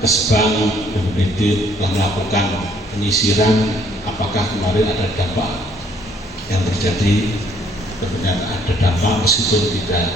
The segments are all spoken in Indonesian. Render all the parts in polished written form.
Kesbang BPBD telah melakukan penyisiran apakah kemarin ada dampak yang terjadi. Tentunya ada dampak meskipun tidak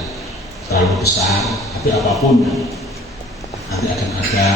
terlalu besar, tapi apapun nanti akan ada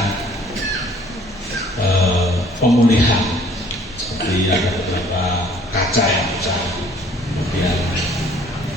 pemulihan, seperti ada beberapa kaca yang pecah, kemudian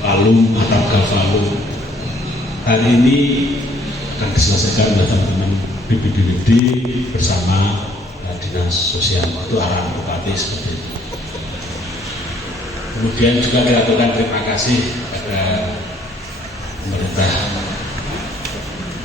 palung atau galvalum. Hari ini akan diselesaikan oleh teman-teman BPBD bersama Dinas Sosial, itu arahan Bupati seperti itu. Kemudian juga dilakukan terima kasih kepada pemerintah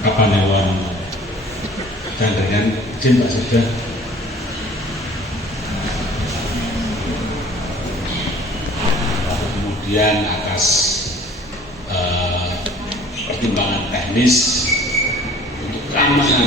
Kapanewon Cangkringan, izin Pak Sekda. Kemudian atas pertimbangan teknis untuk keamanan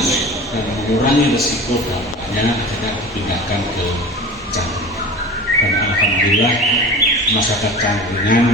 dan mengurangi risiko dampaknya akhirnya dipindahkan ke Cangkringan. Dan alhamdulillah masyarakat Cangkringan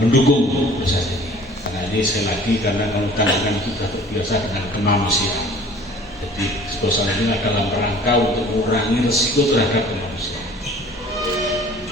mendukung proses ini. Karena ini sekali lagi karena kalau Cangkringan sudah terbiasa dengan kemanusiaan. Jadi proposal ini adalah rangka untuk mengurangi risiko terhadap kemanusiaan.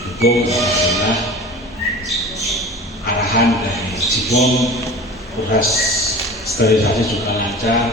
Dukung alhamdulillah arahan dari Jibom, proses sterilisasi juga lancar,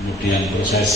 kemudian proses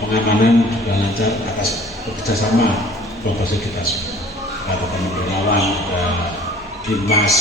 pengamanan juga lancar atas kerjasama kolaborasi kita semua. Ada teman relawan, ada Dimas,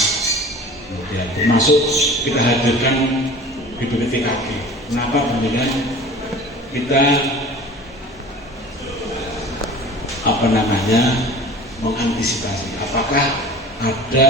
kemudian termasuk kita hadirkan BPPTKG. Kenapa demikian? Kita mengantisipasi apakah ada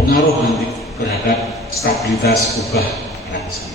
pengaruh nanti terhadap stabilitas ubah rangsa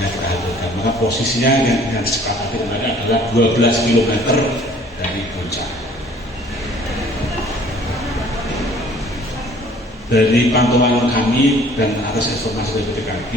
yang kita hadirkan. Maka posisinya yang disepakati kemarin adalah 12 km dari puncak. Dari pantauan kami dan atas informasi dari BPKG,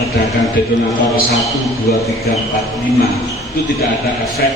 ledakan detonator 1, 2, 3, 4, 5 itu tidak ada efek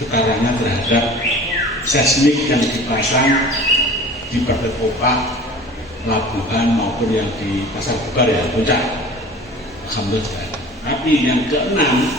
getarannya terhadap seismik yang dipasang di Partai Kopak, Labuhan maupun yang di Pasar Bubar ya, puncak. Alhamdulillah. Tapi yang keenam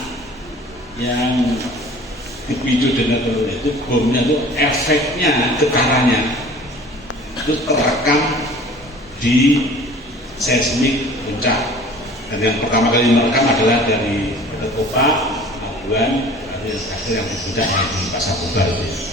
yang dipicu detonator itu bomnya itu efeknya getarannya itu terekam di seismik puncak. Dan yang pertama kali merekam adalah dari Partai Kopak, Labuhan, yang di puncak di Pasar Bubar itu.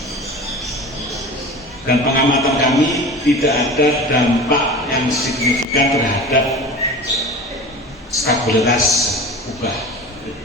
Dan pengamatan kami tidak ada dampak yang signifikan terhadap stabilitas ubah,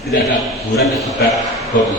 tidak ada guguran akibat bom.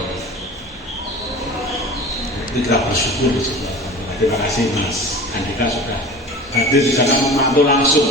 Itu kita bersyukur di situ. Terima kasih Mas Andika sudah hadir di sana memantau langsung.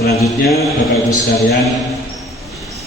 Selanjutnya Bapak Ibu sekalian,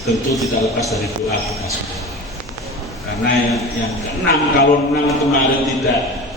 tentu tidak lepas dari doa kita semua. Karena yang keenam, kalau 6 kemarin tidak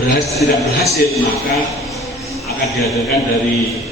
berhasil, maka akan dihadirkan dari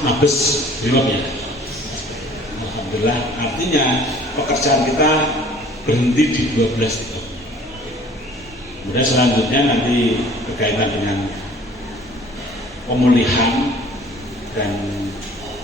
Mabes Brimob ya. Alhamdulillah, artinya pekerjaan kita berhenti di 12 itu. Kemudian selanjutnya nanti berkaitan dengan pemulihan dan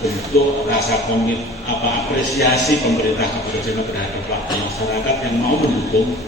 bentuk rasa apresiasi pemerintah Kabupaten Sleman terhadap warga masyarakat yang mau mendukung.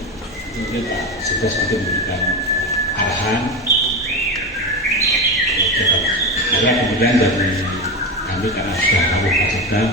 Mungkin Pak sudah sedikit memberikan arahan. Karena kemudian dari kami karena sudah tahu Pak Sedang,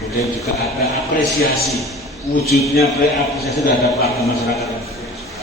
kemudian juga ada apresiasi, wujudnya apresiasi terhadap warga masyarakat.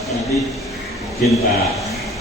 Nanti mungkin Pak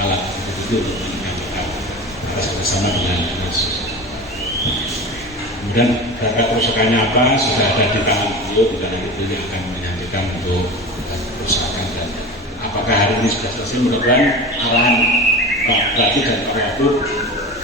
Alat itu menyampaikan bersama dengan Mas. Kemudian data kerusakannya apa sudah ada di tangan beliau, tidak nanti beliau akan menyampaikan untuk kerusakan dan apakah hari ini sudah selesai. Mudah-mudahan arahan Pak Bupati dan Pak Wabub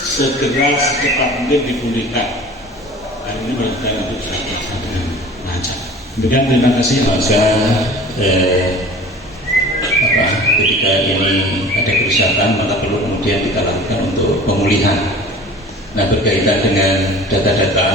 segera secepat mungkin dipulihkan. Hari ini mudah-mudahan nanti bisa dilaksanakan dengan lancar. Demikian, terima kasih. Ketika ini ada kerusakan maka perlu kemudian kita lakukan untuk pemulihan. Nah, berkaitan dengan data-data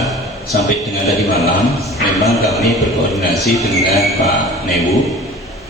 sampai dengan tadi malam memang kami berkoordinasi dengan Pak Newu,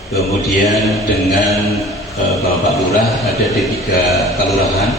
kemudian dengan Bapak Pak Lurah ada di 3 kelurahan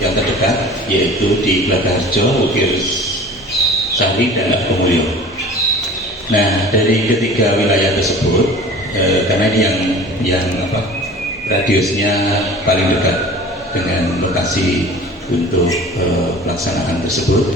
yang terdekat, yaitu di Blagaharjo, Wukir Sari, dan Argomulyo. Nah, dari ketiga wilayah tersebut, karena ini yang radiusnya paling dekat dengan lokasi untuk pelaksanaan tersebut,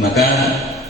maka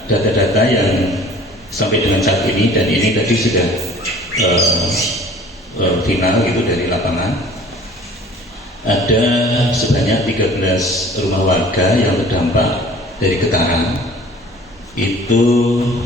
data-data yang sampai dengan saat ini, dan ini tadi sudah final gitu dari lapangan, ada sebanyak 13 rumah warga yang terdampak dari getaran. Itu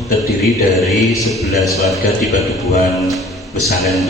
terdiri dari 11 warga di Padukuhan Pesangan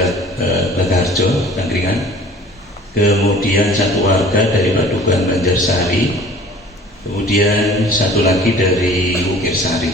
Blagaharjo, Tangkringan, kemudian 1 warga dari Padukuhan Banjarsari, kemudian 1 lagi dari Wukir Sari.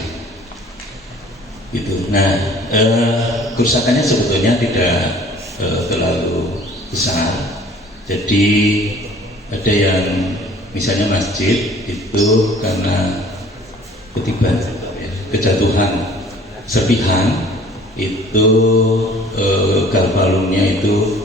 Gitu. Nah, kerusakannya sebetulnya tidak terlalu besar. Jadi ada yang misalnya masjid itu karena ketiban, kejatuhan serpihan itu galvalumnya itu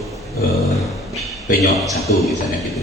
penyok 1 misalnya gitu.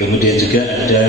Kemudian juga ada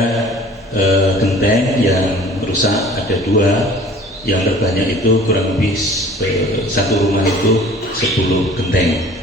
genteng yang rusak, ada 2, yang terbanyak itu kurang lebih 1 rumah itu 10 genteng.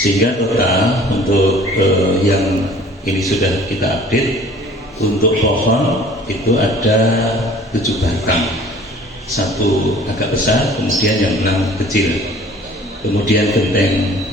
Sehingga total untuk yang ini sudah kita update, untuk pohon itu ada 7 batang, 1 agak besar, kemudian yang 6 kecil. Kemudian genteng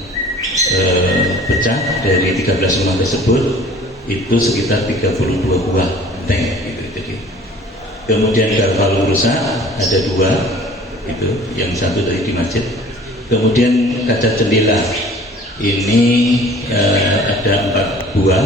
pecah dari 13 rumah tersebut itu sekitar 32 buah genteng gitu. Jadi kemudian galvalum rusak ada 2, itu yang 1 tadi di masjid. Kemudian kaca jendela ini ada 4 buah,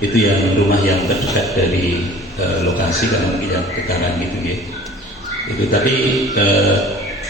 itu yang rumah yang terdekat dari lokasi karena mungkin yang getaran gitu ya. Itu tapi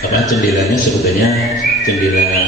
jendelanya sebetulnya jendela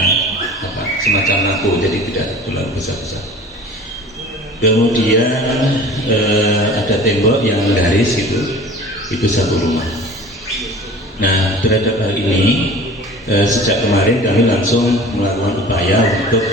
semacam lampu, jadi tidak terlalu besar-besar. Kemudian ada tembok yang garis itu 1 rumah. Nah, terhadap hal ini sejak kemarin kami langsung melakukan upaya untuk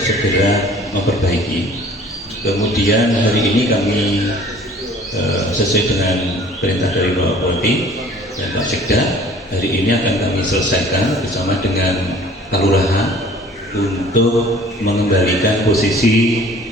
segera memperbaiki. Kemudian hari ini kami sesuai dengan perintah dari Bapak Polri dan Pak Sekda, hari ini akan kami selesaikan bersama dengan Kelurahan untuk mengembalikan posisi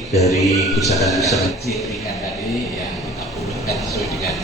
dari kerusakan-kerusakan diberikan tadi yang kita pulihkan sesuai dengan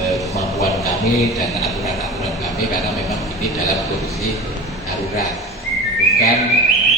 kemampuan kami dan aturan-aturan kami, karena memang ini dalam kondisi darurat, bukan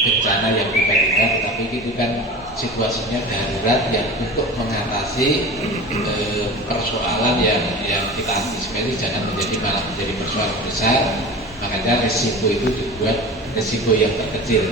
bencana yang tiba-tiba, tetapi itu kan situasinya darurat yang untuk mengatasi persoalan yang kita antisipasi jangan malah menjadi persoalan besar. Makanya risiko itu dibuat risiko yang terkecil,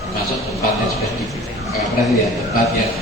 termasuk tempat yang sudah tempat yang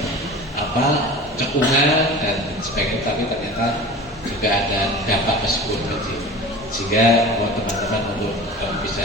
cekungan dan sebagainya, tapi ternyata juga ada dampak meskipun kecil. Sehingga buat teman-teman untuk bisa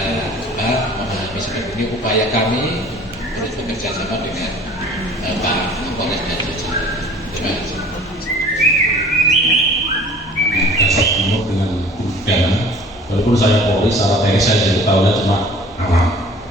memahami seperti ini, upaya kami untuk bekerja sama dengan Pak Kapolres dan jajaran. Terima kasih. Dasar umur dengan pidana, walaupun saya Polri, secara teknis saya juga tahunya cuma awam.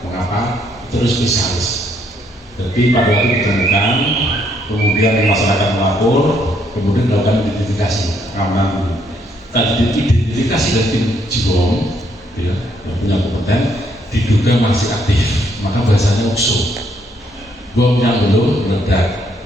Mengapa? Terus spesialis. Jadi pada waktu ditemukan, kemudian masyarakat melapor, kemudian melakukan identifikasi keamanan. Tadi identifikasi dari tim Jibom, ya, yang punya kompeten, diduga masih aktif, maka bahasanya USO. Bom yang belum meledak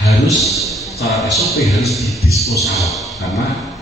harus secara SOP harus didisposal karena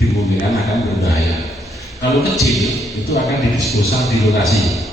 dimungkinkan akan berbahaya. Kalau kecil itu akan didisposal di lokasi,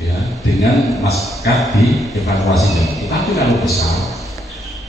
ya, dengan masyarakat di evakuasi. Tapi kalau besar,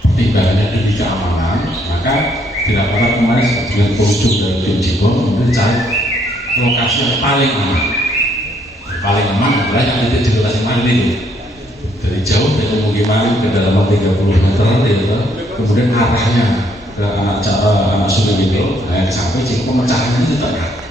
pertimbangannya demi keamanan, maka dilakukan kemarin dengan pengunjung dari tim Jibom kemudian cari lokasi yang paling aman. Paling aman adalah yang ada di lokasi mana itu. Dari jauh dari pemukiman ke dalam 30 meter, ya, kemudian arahnya ke anak sungai itu, sampai jika pemecahannya itu tak.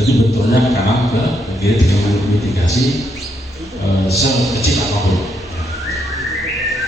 Jadi bentuknya ke kanan ke kiri dengan mitigasi sekecil apapun.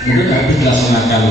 Kemudian habis dilaksanakan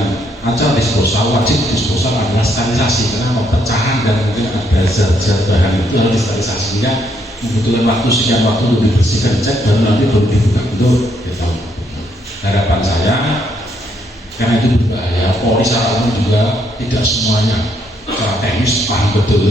acara disposal, wajib disposal adalah sterilisasi, karena pecahan dan mungkin ada zat-zat bahan itu harus disterilisasi, sehingga membutuhkan waktu sekian waktu untuk dibersihkan, cek, dan nanti baru dibuka untuk ditahu. harapan saya, karena itu berbahaya, Polri secara umum juga tidak semuanya secara teknis paham betul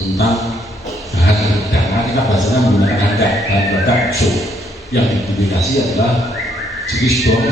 tentang bahan peledak. Karena kita biasanya menggunakan bahan peledak yang dipublikasi adalah jenis bom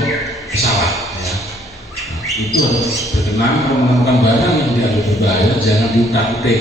pesawat. Ya. Nah, itu harus berkenan kalau menemukan barang yang dianggap berbahaya jangan diutak-utik.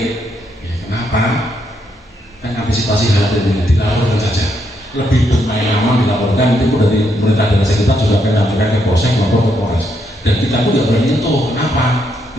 Ya, kenapa? Kan antisipasi hal ini dilaporkan saja. Lebih bermain aman dilaporkan itu dari pemerintah daerah sekitar juga akan dilaporkan ke Polsek maupun ke Polres. Dan kita pun tidak berani nyentuh. Kenapa?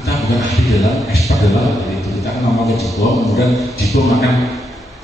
Kita bukan ahli dalam expert dalam itu. Kita kan ngomong ke Jibom, kemudian Jibom akan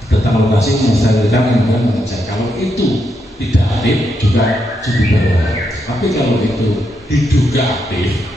datang lokasi menyelesaikan kemudian mengecek. Kalau itu tidak aktif juga cukup berbahaya. Tapi kalau itu diduga aktif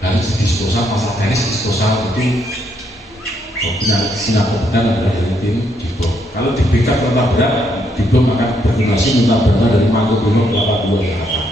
harus didisposal, masalah teknis disposal itu sinar kebenaran adalah dari tim Jibom. Kalau di backup kontak berat, Jibom akan berkoordinasi minta bantuan dari Makobrimob Kelapa 2 Jakarta.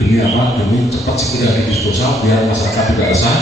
Demi apa? Demi cepat segera didisposal biar masyarakat tidak resah,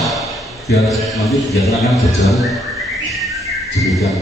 biar nanti kegiatan akan berjalan demikian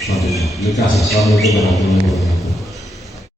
selanjutnya. Terima kasih. Assalamualaikum warahmatullahi wabarakatuh.